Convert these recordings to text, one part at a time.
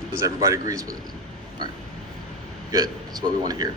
Because everybody agrees with it. All right, good. That's what we want to hear.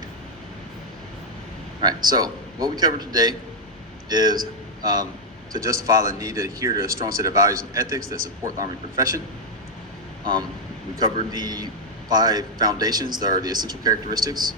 All right, so what we covered today is to justify the need to adhere to a strong set of values and ethics that support the Army profession. We covered the 5 foundations that are the essential characteristics,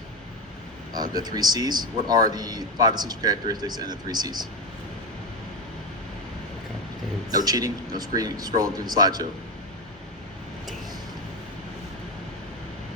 the 3 C's. What are the 5 essential characteristics and the 3 C's? Competence. No cheating, no scrolling through the slideshow.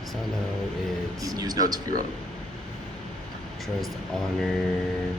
So I know You it's can use notes if you wrote them. trust, honor,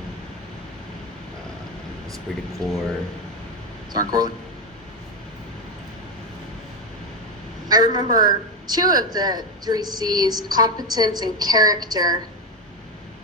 esprit de corps. Sergeant Corley? I remember 2 of the 3 C's, competence and character,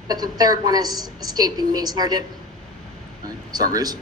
but the third one is escaping me. So I did. All right, Sergeant Reese?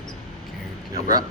Character. No, Brett?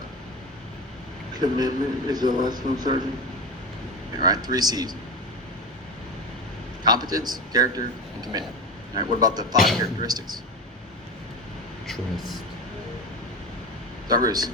Commitment is the last one, Sergeant. All right, 3 C's. Competence, character, and commitment. All right, what about the 5 characteristics? Trust. Sergeant Reese?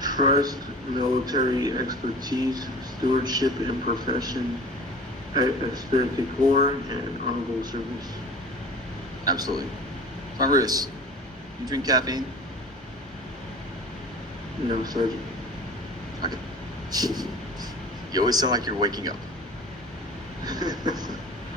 Trust, military expertise, stewardship in profession, esprit de corps, and honorable service. Absolutely. Sergeant Reese, you drink caffeine? No, Sergeant. Okay. You always sound like you're waking up.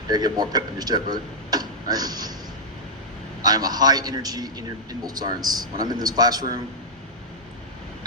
Gotta get more pep in your step, brother. All right. I am a high energy individual, sergeants. When I'm in this classroom,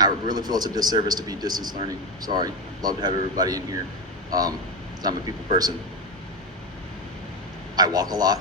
I really feel it's a disservice to be distance learning. Sorry. Love to have everybody in here. I'm a people person. I walk a lot,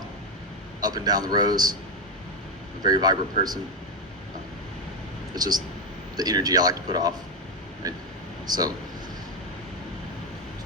up and down the rows. I'm a very vibrant person. It's just the energy I like to put off. Right? So,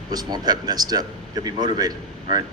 put some more pep in that step. Gotta be motivated, all right?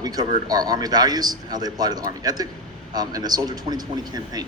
We covered our Army values and how they apply to the Army ethic, and the Soldier 2020 campaign.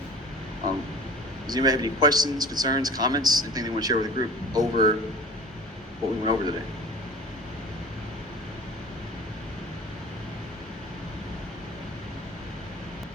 Does anybody have any questions, concerns, comments, anything they want to share with the group over what we went over today?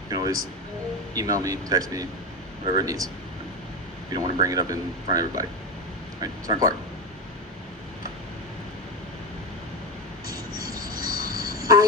You can always email me, text me, whatever it needs. If you don't want to bring it up in front of everybody. All right, Sergeant Clark.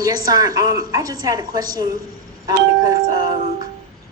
Yes, sir. I just had a question because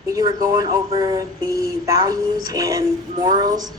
when you were going over the values and morals,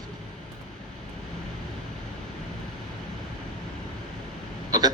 Okay.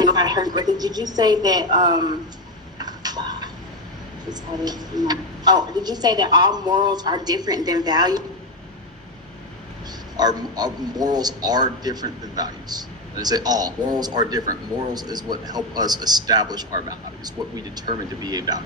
I heard. But did you say that? Did you say that all morals are different than values? Our morals are different than values. I say all. Morals are different. Morals is what help us establish our values, what we determine to be a value.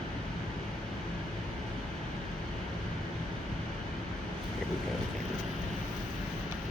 Here we go.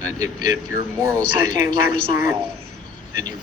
And if your morals say Okay, Roger, sir. then you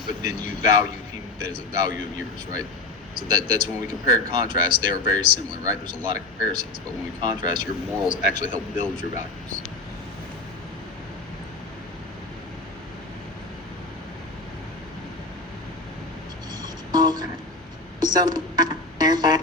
value him, that is a value of yours, right? So that's when we compare and contrast, they are very similar, right? There's a lot of comparisons, but when we contrast, your morals actually help build your values. Okay. So, clarify.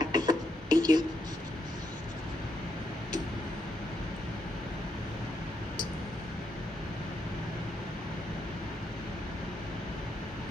Thank you.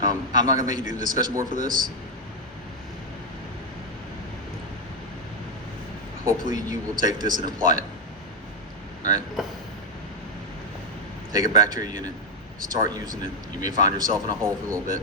I'm not gonna make you do the discussion board for this. Hopefully you will take this and apply it. All right? Take it back to your unit. Start using it. You may find yourself in a hole for a little bit.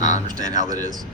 I understand how that is.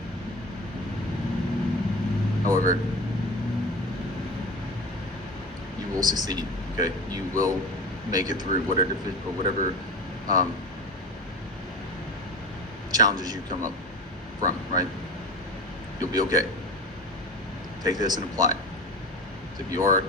However, you will succeed. Okay, you will make it through whatever challenges you come up from. Right? You'll be okay. Take this and apply it. So if you are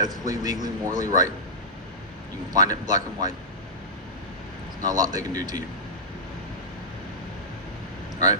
ethically, legally, morally right, you can find it in black and white. There's not a lot they can do to you. All right?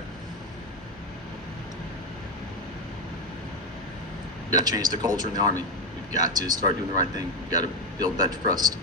We've got to change the culture in the Army. We've got to start doing the right thing. We've got to build that trust.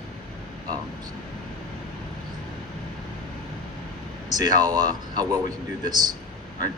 See how well we can do this. All right?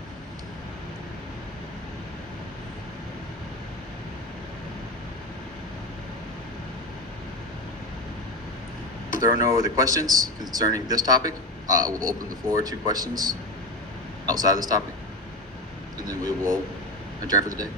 If there are no other questions concerning this topic, we'll open the floor to questions outside of this topic, and then we will adjourn for the day.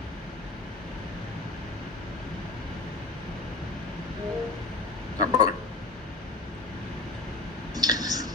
All right, brother.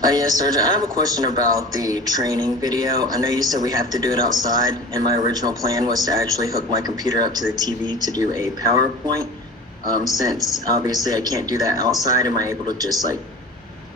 Yes, Sergeant. I have a question about the training video. I know you said we have to do it outside, and my original plan was to actually hook my computer up to the TV to do a PowerPoint. Since obviously I can't do that outside, am I able to just like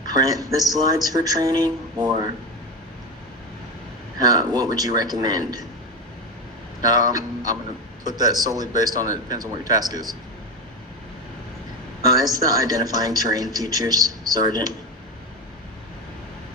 print the slides for training, or what would you recommend? I'm gonna put that solely based on it depends on what your task is. It's the identifying terrain features, Sergeant.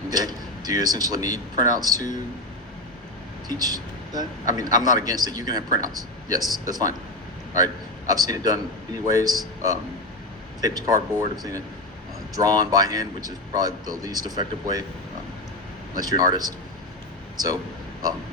Okay. Do you essentially need printouts to teach that? I mean, I'm not against it. You can have printouts. Yes, that's fine. All right. I've seen it done many ways. Taped to cardboard. I've seen it drawn by hand, which is probably the least effective way, unless you're an artist. So,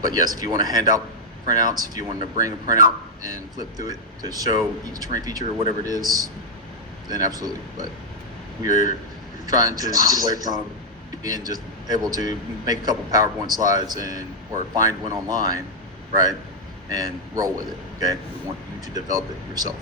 but yes, if you want to hand out printouts, if you want to bring a printout and flip through it to show each terrain feature or whatever it is, then absolutely. But we're trying to get away from being just able to make a couple PowerPoint slides or find one online, right, and roll with it. Okay, we want you to develop it yourself.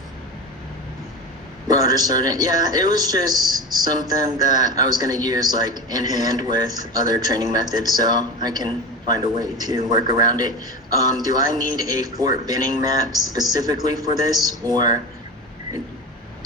Roger, Sergeant. Yeah, it was just something that I was going to use like in hand with other training methods, so I can find a way to work around it. Do I need a Fort Benning map specifically for this, or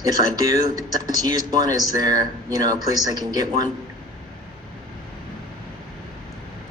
if I do decide to use one, is there, a place I can get one?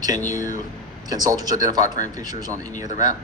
Can soldiers identify terrain features on any other map?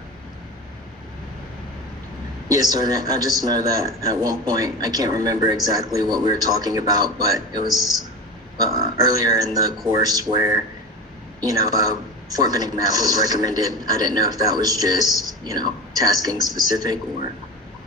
Yes, Sergeant. I just know that at one point, I can't remember exactly what we were talking about, but it was earlier in the course where, a Fort Benning map was recommended. I didn't know if that was just, tasking specific or...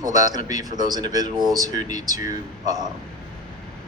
Well, that's going to be for those individuals who need to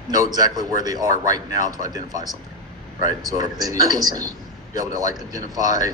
know exactly where they are right now to identify something, right? So if they need to be able to like identify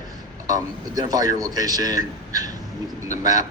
your location in the map,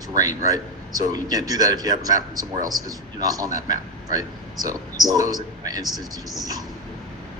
terrain, right? So you can't do that if you have a map from somewhere else because you're not on that map, right? So those are my instances.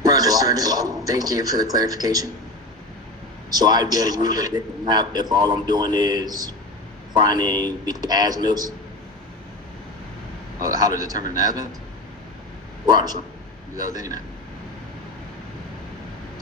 Roger, Sergeant. Thank you for the clarification. So I'd be able to use a different map if all I'm doing is finding the azimuths. How to determine an azimuth? Roger. Do that with any map.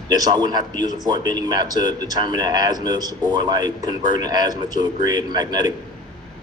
Yeah, so I wouldn't have to use a Fort Benning map to determine an azimuths or like convert an azimuth to a grid and magnetic.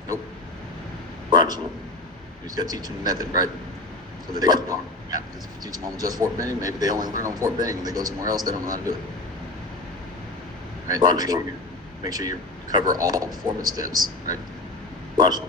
Nope. Roger. You just got to teach them the method, right? So that they can learn. Because if you teach them on just Fort Benning, maybe they only learn on Fort Benning. When they go somewhere else, they don't know how to do it. Right? Roger. Make sure you cover all performance steps, right? Roger.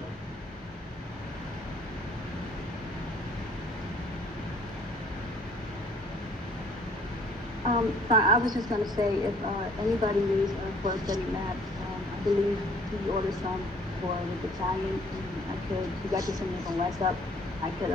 So I was just gonna say, if anybody needs a Fort Benning map, I believe he ordered some for the battalion, and you guys can send me from WhatsApp. I could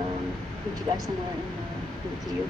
put you guys somewhere and give it to you.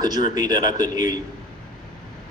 Could you repeat that? I couldn't hear you.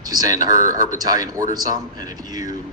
She's saying her battalion ordered some, and if you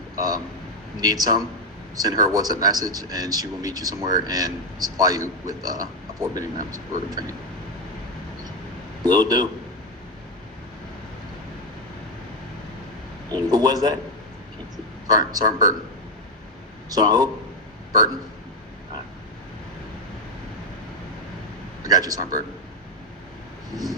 need some, send her a WhatsApp message, and she will meet you somewhere and supply you with a Fort Benning map for the training. Will do. And who was that? Sergeant Burton. So Burton? I got you, Sergeant Burton.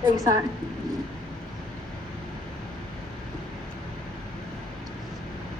Thanks, sir.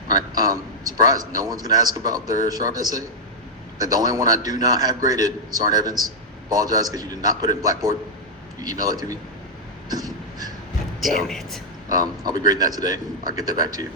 All right. Surprised. No one's going to ask about their Sharp essay. The only one I do not have graded, Sergeant Evans. Apologize because you did not put it in Blackboard. You email it to me. Damn it. I'll be grading that today. I'll get that back to you.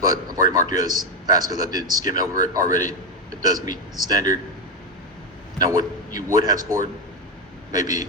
But I've already marked you as passed because I did skim over it already. It does meet the standard. Now, what you would have scored may be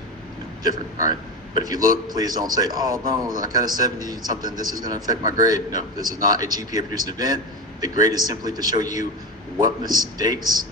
different. All right. But if you look, please don't say, oh, no, I got a 70 something. This is going to affect my grade. No, this is not a GPA producing event. The grade is simply to show you what mistakes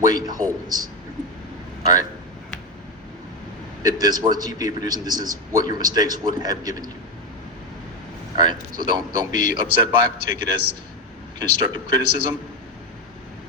weight holds. All right. If this was GPA producing, this is what your mistakes would have given you. All right. So don't be upset by it. Take it as constructive criticism.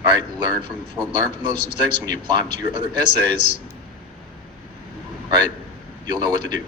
All right. Learn from those mistakes when you apply them to your other essays. Right? you'll know what to do.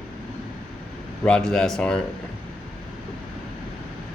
Roger that, Sergeant.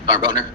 All right, Butner?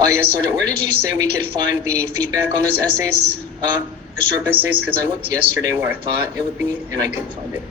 Yes, Sergeant. Where did you say we could find the feedback on those essays, the short essays? Because I looked yesterday where I thought it would be, and I couldn't find it.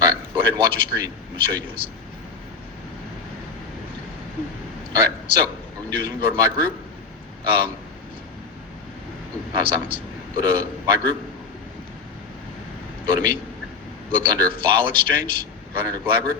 All right, go ahead and watch your screen. I'm gonna show you guys. All right, so what we're gonna do is we're gonna go to my group. Not assignments. Go to my group. Go to me. Look under file exchange, right under collaborate.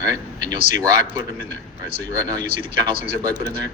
All right, and you'll see where I put them in there. All right, so right now you see the counselings everybody put in there.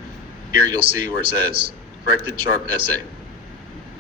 Here you'll see where it says corrected sharp essay.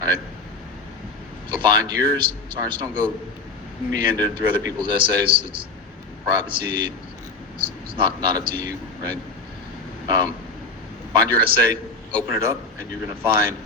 All right, so find yours. Sergeants, don't go meandering through other people's essays. It's privacy. It's not up to you, right? Find your essay, open it up, and you're gonna find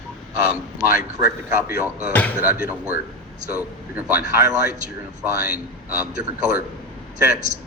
my corrected copy that I did on Word. So you're gonna find highlights. You're gonna find different colored text.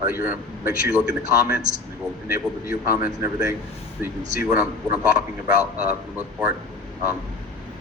You're gonna make sure you look in the comments. And we'll enable the view comments and everything, so you can see what I'm talking about for the most part.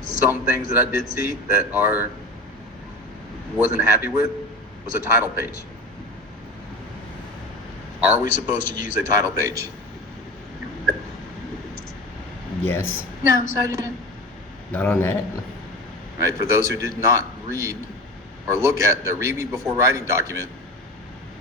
Some things that I did see that wasn't happy with was a title page. Are we supposed to use a title page? Yes. No, Sergeant. Not on that. Right, for those who did not read or look at the Read Me Before Writing document,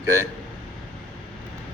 okay?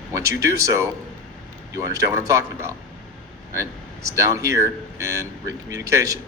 Once you do so, you understand what I'm talking about, right? It's down here in written communication.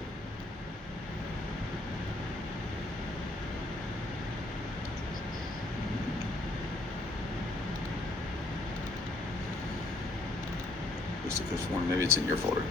Where's the fifth one? Maybe it's in your folder.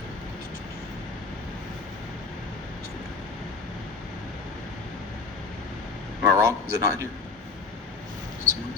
Am I wrong? Is it not here? Is this one?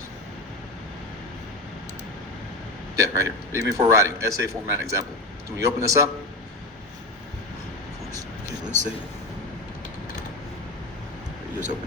Yeah, right here. Read me before writing. Essay format example. So when you open this up, okay, let's see. It is open.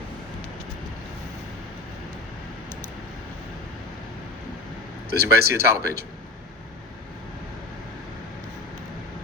Does anybody see a title page?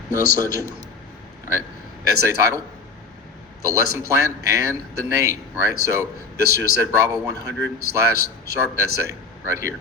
No, Sergeant. All right. Essay title, the lesson plan, and the name, right? So this should have said Bravo 100/sharp essay right here.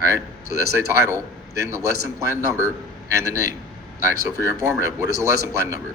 All right. So the essay title, then the lesson plan number, and the name. All right. So for your informative, what is the lesson plan number?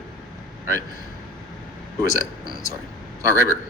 All right. Who is that? Sorry. Rayburg.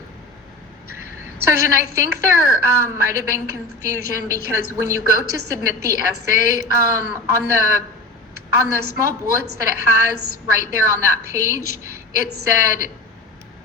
Sergeant, I think there might have been confusion because when you go to submit the essay, on the small bullets that it has right there on that page, it said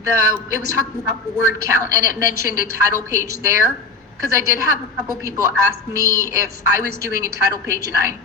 it was talking about the word count, and it mentioned a title page there. Because I did have a couple people ask me if I was doing a title page, and I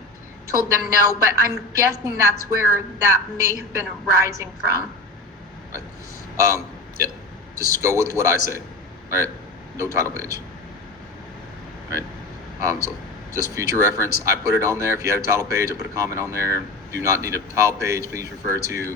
told them no, but I'm guessing that's where that may have been arising from. Right. Yeah. Just go with what I say. All right. No title page. All right. So just future reference, I put it on there. If you have a title page, I put a comment on there. Do not need a title page. Please refer to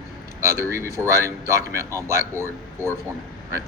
the Read Before Writing document on Blackboard for format, right?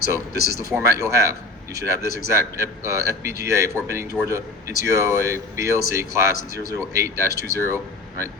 So this is the format you'll have. You should have this exact FPGA, Fort Benning, Georgia, NCOA, BLC class 008-20, right?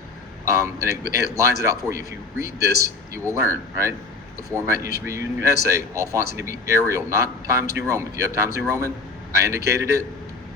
And it lines it out for you. If you read this, you will learn, right? The format you should be using in your essay. All fonts need to be Arial, not Times New Roman. If you have Times New Roman, I indicated it.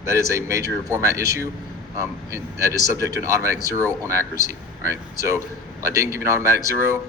That is a major format issue, and that is subject to an automatic 0 on accuracy, right? So if I didn't give you an automatic 0,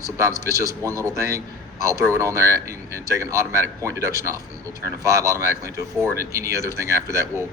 sometimes if it's just one little thing, I'll throw it on there and take an automatic point deduction off. It'll turn a 5 automatically into a 4, and then any other thing after that will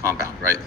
compound, right?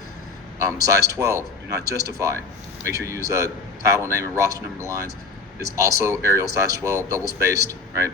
Size 12, do not justify. Make sure you use a title, name, and roster number lines. Is also Arial size 12, double spaced, right?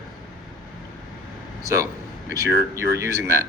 So make sure you're using that.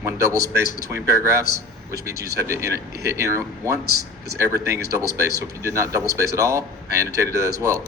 One double space between paragraphs, which means you just have to hit enter once, because everything is double spaced. So if you did not double space at all, I annotated it as well.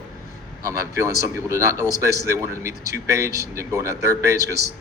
I have a feeling some people did not double space because they wanted to meet the 2 page and didn't go in that 3rd page, because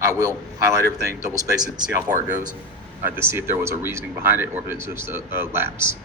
I will highlight everything, double space it, see how far it goes, to see if there was a reasoning behind it or if it's just a lapse,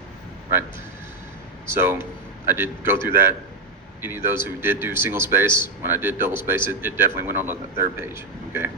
right? So I did go through that. Any of those who did do single space, when I did double space it, it definitely went on to the 3rd page, okay?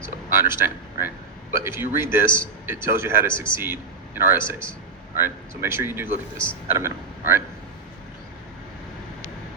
So I understand, right? But if you read this, it tells you how to succeed in our essays, all right? So make sure you do look at this at a minimum, all right?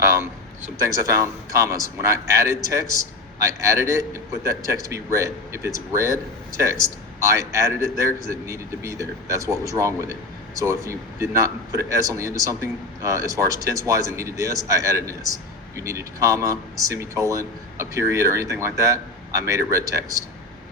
Some things I found, commas. When I added text, I added it and put that text to be red. If it's red text, I added it there because it needed to be there. That's what was wrong with it. So if you did not put an S on the end of something, as far as tense-wise and needed the S, I added an S. You needed a comma, a semicolon, a period, or anything like that, I made it red text.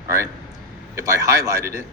All right? If I highlighted it,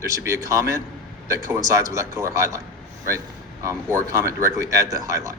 there should be a comment that coincides with that color highlight, right? Or a comment directly at that highlight.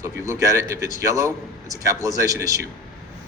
So if you look at it, if it's yellow, it's a capitalization issue.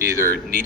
Either needed